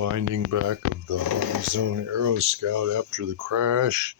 binding back of the Hobby Zone Aeroscout after the crash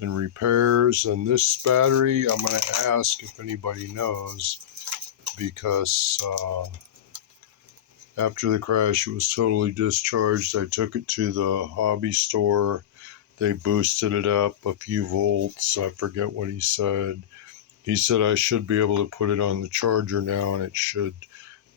and repairs. And this battery, I'm going to ask if anybody knows, because after the crash it was totally discharged. I took it to the hobby store. They boosted it up a few volts. I forget what he said. He said I should be able to put it on the charger now and it should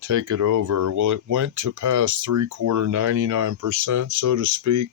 take it over. Well, it went to past 3/4, 99%, so to speak,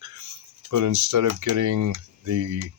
but instead of getting the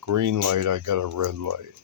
green light, I got a red light.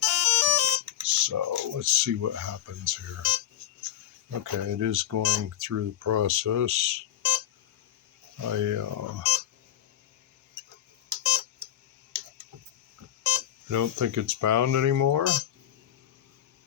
So let's see what happens here. Okay, it is going through the process. I don't think it's bound anymore,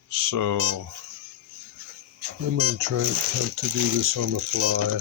so I'm going to try and attempt to do this on the fly.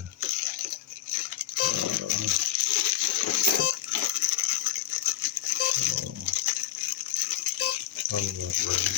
I'm not ready.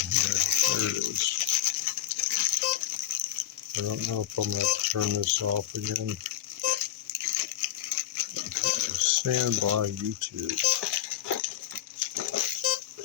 There it is. I don't know if I'm going to have to turn this off again. Okay, stand by, YouTube.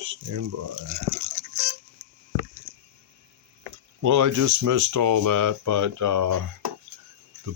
Stand by. Well, I just missed all that, but the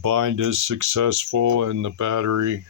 bind is successful and the battery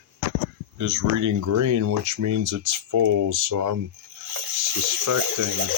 is reading green, which means it's full. So I'm suspecting,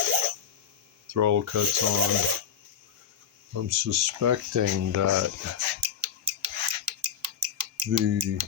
throttle cuts on, I'm suspecting that the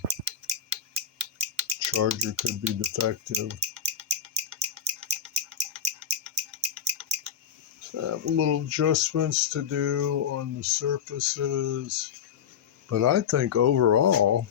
charger could be defective. So I have little adjustments to do on the surfaces, but I think overall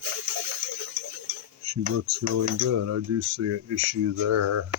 she looks really good. I do see an issue there.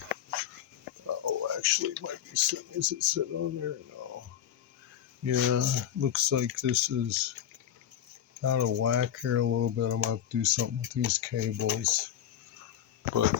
Oh, actually, it might be sitting. Is it sitting on there? No. Yeah, looks like this is out of whack here a little bit. I'm going to have to do something with these cables. But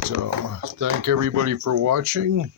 thank everybody for watching.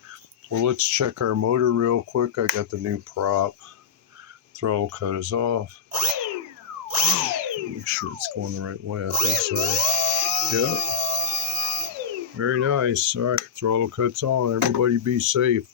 Well, let's check our motor real quick. I got the new prop. Throttle cut is off. Make sure it's going the right way. I think so. Yep. Very nice. All right, throttle cuts on. Everybody be safe.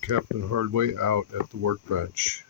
Captain Hardway out at the workbench.